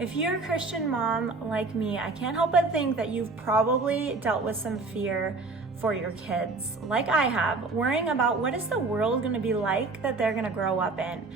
If you're a Christian mom like me, I can't help but think that you've probably dealt with some fear for your kids, like I have, worrying about what is the world going to be like that they're going to grow up in,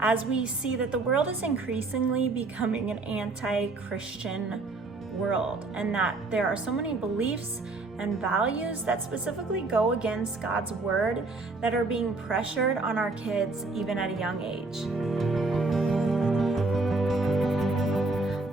as we see that the world is increasingly becoming an anti-Christian world, and that there are so many beliefs and values that specifically go against God's word that are being pressured on our kids even at a young age.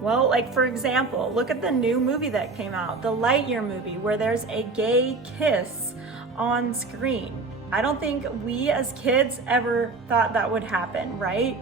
Well, like for example, look at the new movie that came out, the Lightyear movie, where there's a gay kiss on screen. I don't think we as kids ever thought that would happen, right?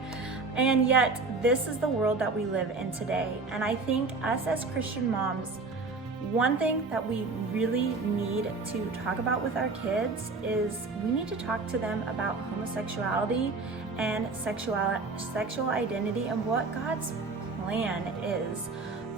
And yet this is the world that we live in today. And I think us as Christian moms, one thing that we really need to talk about with our kids is we need to talk to them about homosexuality and sexual identity and what God's plan is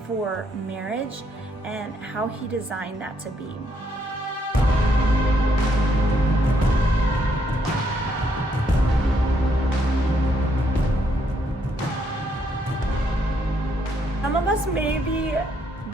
for marriage and how he designed that to be. Some of us may be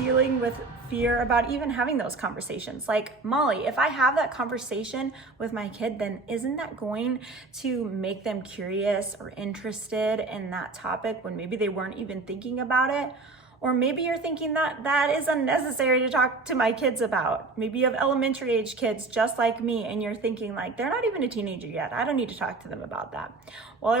dealing with fear about even having those conversations. Like, Molly, if I have that conversation with my kid, then isn't that going to make them curious or interested in that topic when maybe they weren't even thinking about it? Or maybe you're thinking that that is unnecessary to talk to my kids about. Maybe you have elementary age kids just like me and you're thinking like, they're not even a teenager yet. I don't need to talk to them about that. Well, I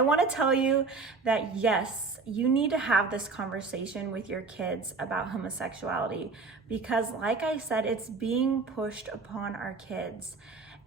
want to tell you that yes, you need to have this conversation with your kids about homosexuality because like I said, it's being pushed upon our kids.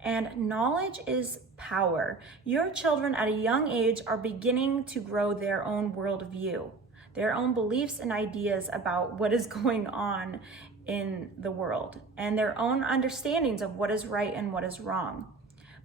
And knowledge is power. Your children at a young age are beginning to grow their own worldview, their own beliefs and ideas about what is going on in the world, and their own understandings of what is right and what is wrong.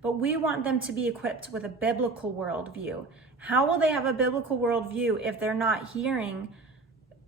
But we want them to be equipped with a biblical worldview. How will they have a biblical worldview if they're not hearing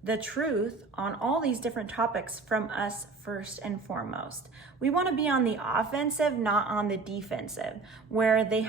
the truth on all these different topics from us first and foremost? We want to be on the offensive, not on the defensive, where they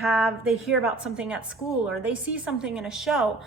hear about something at school or they see something in a show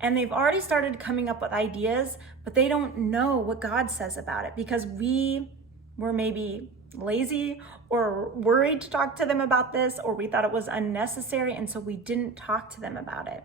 and they've already started coming up with ideas, but they don't know what God says about it because we were maybe lazy or worried to talk to them about this, or we thought it was unnecessary, and so we didn't talk to them about it.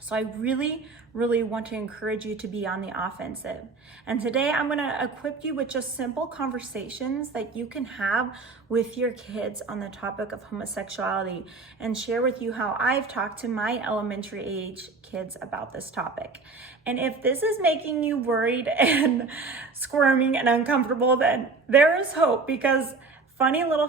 So I really, really want to encourage you to be on the offensive. And today I'm going to equip you with just simple conversations that you can have with your kids on the topic of homosexuality and share with you how I've talked to my elementary age kids about this topic. And if this is making you worried and squirming and uncomfortable, then there is hope, because funny little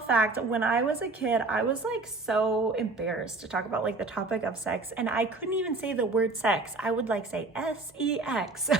fact, when I was a kid, I was like so embarrassed to talk about like the topic of sex, and I couldn't even say the word sex. I would like say S-E-X.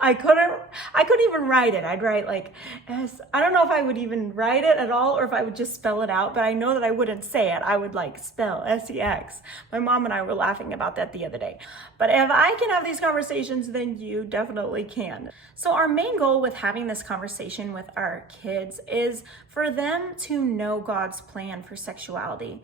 I couldn't even write it. I'd write like S. I don't know if I would even write it at all or if I would just spell it out, but I know that I wouldn't say it. I would like spell S-E-X. My mom and I were laughing about that the other day. But if I can have these conversations, then you definitely can. So our main goal with having this conversation with our kids is for them to know God's plan for sexuality.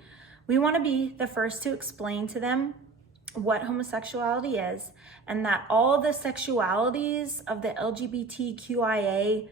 We want to be the first to explain to them what homosexuality is, and that all the sexualities of the LGBTQIA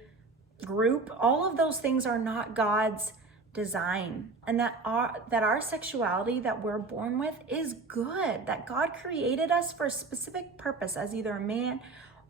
group, all of those things are not God's design, and that our sexuality that we're born with is good, that God created us for a specific purpose as either a man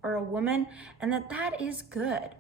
or a woman, and that is good.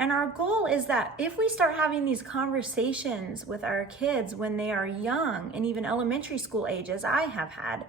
And our goal is that if we start having these conversations with our kids when they are young and even elementary school age, as I have had,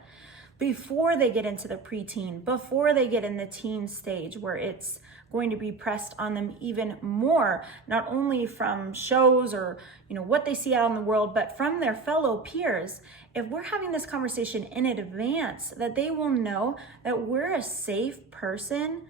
before they get into the preteen, before they get in the teen stage where it's going to be pressed on them even more, not only from shows or what they see out in the world, but from their fellow peers. If we're having this conversation in advance, that they will know that we're a safe person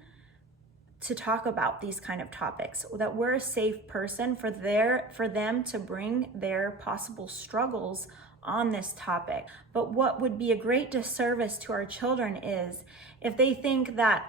to talk about these kind of topics, that we're a safe person for them to bring their possible struggles on this topic. But what would be a great disservice to our children is if they think that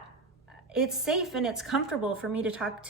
it's safe and it's comfortable for me to talk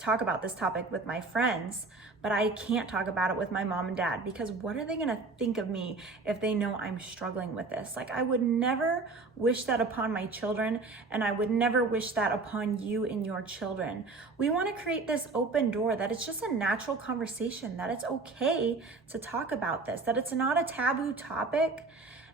talk about this topic with my friends, but I can't talk about it with my mom and dad, because what are they gonna think of me if they know I'm struggling with this? Like, I would never wish that upon my children, and I would never wish that upon you and your children. We wanna create this open door that it's just a natural conversation, that it's okay to talk about this, that it's not a taboo topic,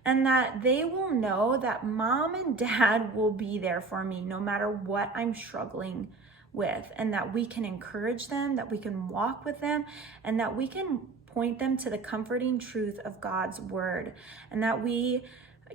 and that they will know that mom and dad will be there for me no matter what I'm struggling with, and that we can encourage them, that we can walk with them, and that we can point them to the comforting truth of God's word, and that we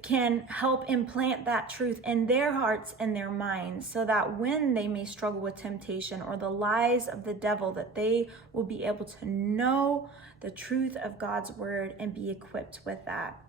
can help implant that truth in their hearts and their minds, so that when they may struggle with temptation or the lies of the devil, that they will be able to know the truth of God's word and be equipped with that.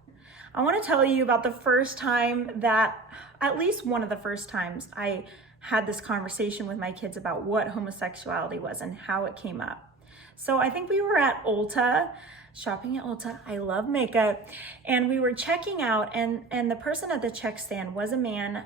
I want to tell you about the first time that, at least one of the first times, I had this conversation with my kids about what homosexuality was and how it came up. So I think we were at Ulta, shopping at Ulta. I love makeup. And we were checking out, and the person at the check stand was a man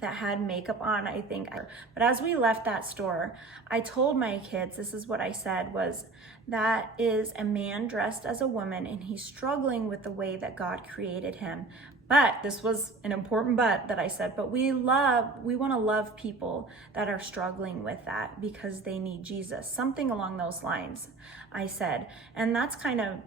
that had makeup on, I think. But as we left that store, I told my kids, this is what I said, was, that is a man dressed as a woman, and he's struggling with the way that God created him. But this was an important but that I said, but we want to love people that are struggling with that because they need Jesus. Something along those lines, I said. And that's kind of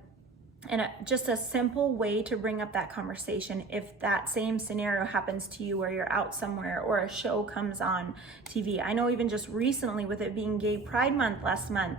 just a simple way to bring up that conversation if that same scenario happens to you, where you're out somewhere or a show comes on TV. I know even just recently, with it being Gay Pride Month last month,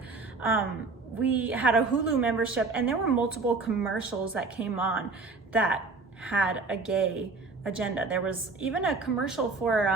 we had a Hulu membership, and there were multiple commercials that came on that had a gay agenda. There was even a commercial for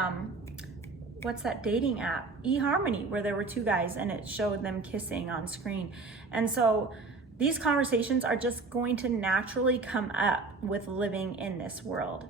what's that dating app, eHarmony, where there were two guys and it showed them kissing on screen. And so these conversations are just going to naturally come up with living in this world.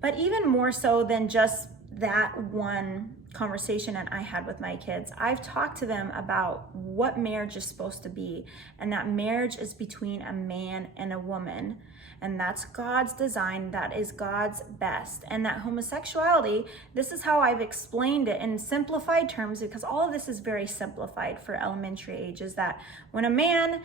But even more so than just that one conversation that I had with my kids, I've talked to them about what marriage is supposed to be, and that marriage is between a man and a woman, and that's God's design, that is God's best. And that homosexuality, this is how I've explained it in simplified terms, because all of this is very simplified for elementary ages, that when a man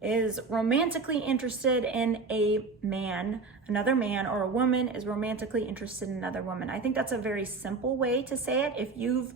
is romantically interested in a man, another man, or a woman is romantically interested in another woman. I think that's a very simple way to say it. If you've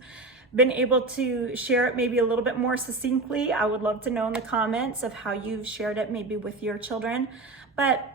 been able to share it maybe a little bit more succinctly, I would love to know in the comments of how you've shared it maybe with your children. But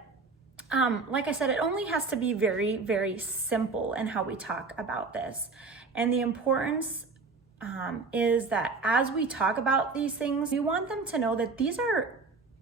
like I said, it only has to be very, very simple in how we talk about this. And the importance is that as we talk about these things, we want them to know that these are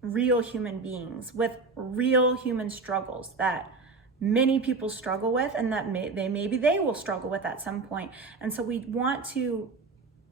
real human beings with real human struggles that many people struggle with, and that maybe they will struggle with at some point. And so we want to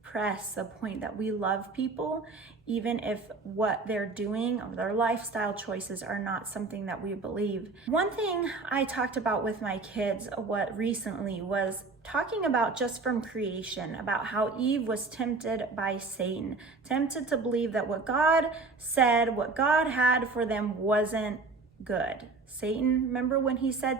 press the point that we love people, even if what they're doing or their lifestyle choices are not something that we believe. One thing I talked about with my kids recently was talking about just from creation, about how Eve was tempted by Satan, tempted to believe that what God said, what God had for them wasn't good. Satan, remember when he said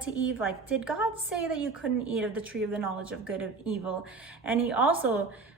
to Eve, like, did God say that you couldn't eat of the tree of the knowledge of good and evil? And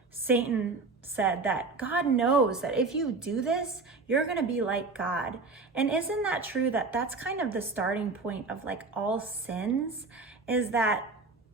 Satan said that God knows that if you do this, you're going to be like God. And isn't that true, that that's kind of the starting point of like all sins, is that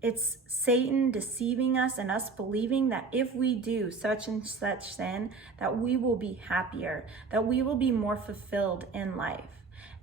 it's Satan deceiving us and us believing that if we do such and such sin, that we will be happier, that we will be more fulfilled in life.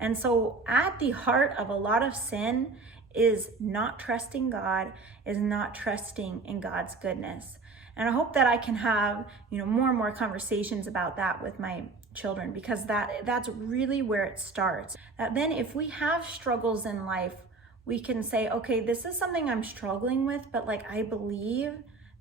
And so at the heart of a lot of sin is not trusting God, is not trusting in God's goodness. And I hope that I can have, more and more conversations about that with my children, because that's really where it starts. That then if we have struggles in life, we can say, okay, this is something I'm struggling with, but like I believe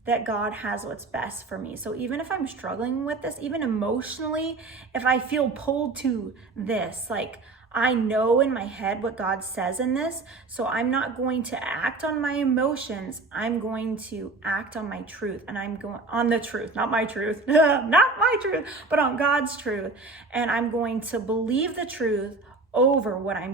that God has what's best for me. So even if I'm struggling with this, even emotionally, if I feel pulled to this, like I know in my head what God says in this, so I'm not going to act on my emotions. I'm going to act on my truth, and I'm going on the truth, not my truth, not my truth, but on God's truth. And I'm going to believe the truth over what I'm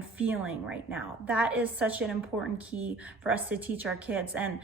feeling right now. That is such an important key for us to teach our kids. And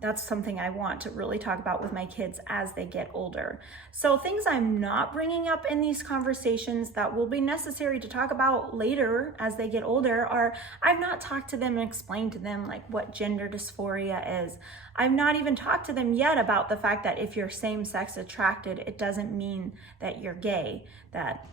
That's something I want to really talk about with my kids as they get older. So things I'm not bringing up in these conversations that will be necessary to talk about later as they get older are, I've not talked to them and explained to them like what gender dysphoria is. I've not even talked to them yet about the fact that if you're same-sex attracted, it doesn't mean that you're gay, that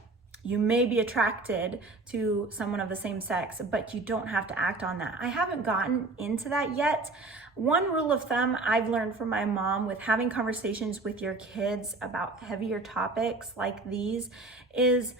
you may be attracted to someone of the same sex, but you don't have to act on that. I haven't gotten into that yet. One rule of thumb I've learned from my mom with having conversations with your kids about heavier topics like these is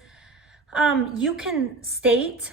you can state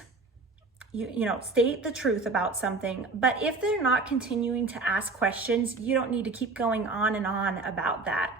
the truth about something, but if they're not continuing to ask questions, you don't need to keep going on and on about that.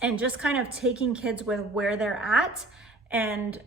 And just kind of taking kids with where they're at and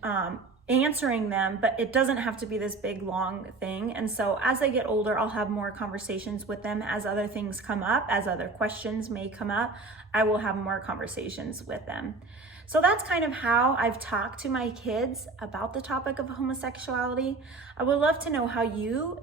answering them, but it doesn't have to be this big, long thing. And so as they get older, I'll have more conversations with them as other things come up, as other questions may come up, I will have more conversations with them. So that's kind of how I've talked to my kids about the topic of homosexuality. I would love to know how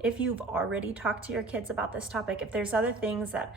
if you've already talked to your kids about this topic, if there's other things that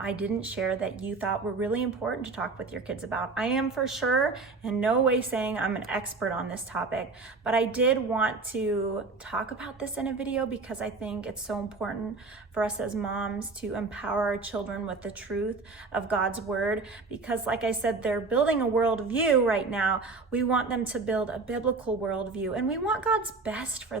I didn't share that you thought were really important to talk with your kids about. I am for sure in no way saying I'm an expert on this topic, but I did want to talk about this in a video because I think it's so important for us as moms to empower our children with the truth of God's word, because like I said, they're building a worldview right now. We want them to build a biblical worldview, and we want God's best for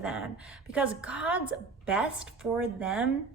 them, because God's best for them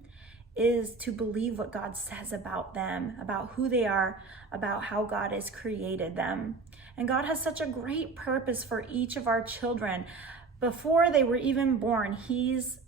is to believe what God says about them, about who they are, about how God has created them. And God has such a great purpose for each of our children. Before they were even born, He's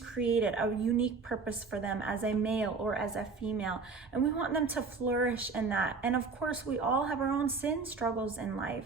created a unique purpose for them as a male or as a female. And we want them to flourish in that. And of course, we all have our own sin struggles in life,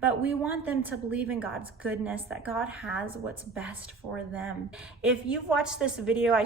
but we want them to believe in God's goodness, that God has what's best for them. If you've watched this video, I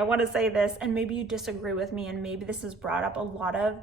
want to say this, and maybe you disagree with me, and maybe this has brought up a lot of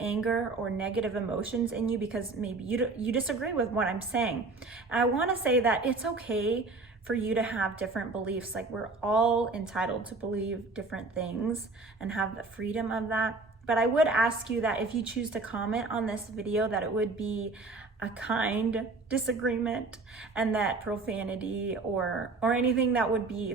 anger or negative emotions in you because maybe you disagree with what I'm saying. I want to say that it's okay for you to have different beliefs. Like, we're all entitled to believe different things and have the freedom of that. But I would ask you that if you choose to comment on this video, that it would be a kind disagreement, and that profanity or anything that would be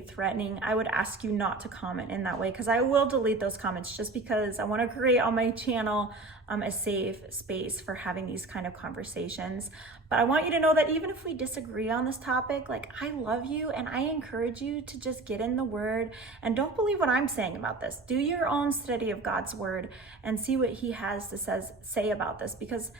threatening, I would ask you not to comment in that way, because I will delete those comments, just because I want to create on my channel a safe space for having these kind of conversations. But I want you to know that even if we disagree on this topic, like, I love you and I encourage you to just get in the word and don't believe what I'm saying about this. Do your own study of God's word and see what He has to say about this, because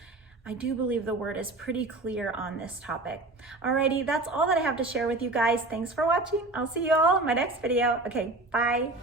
I do believe the word is pretty clear on this topic. Alrighty, that's all that I have to share with you guys. Thanks for watching. I'll see you all in my next video. Okay, bye.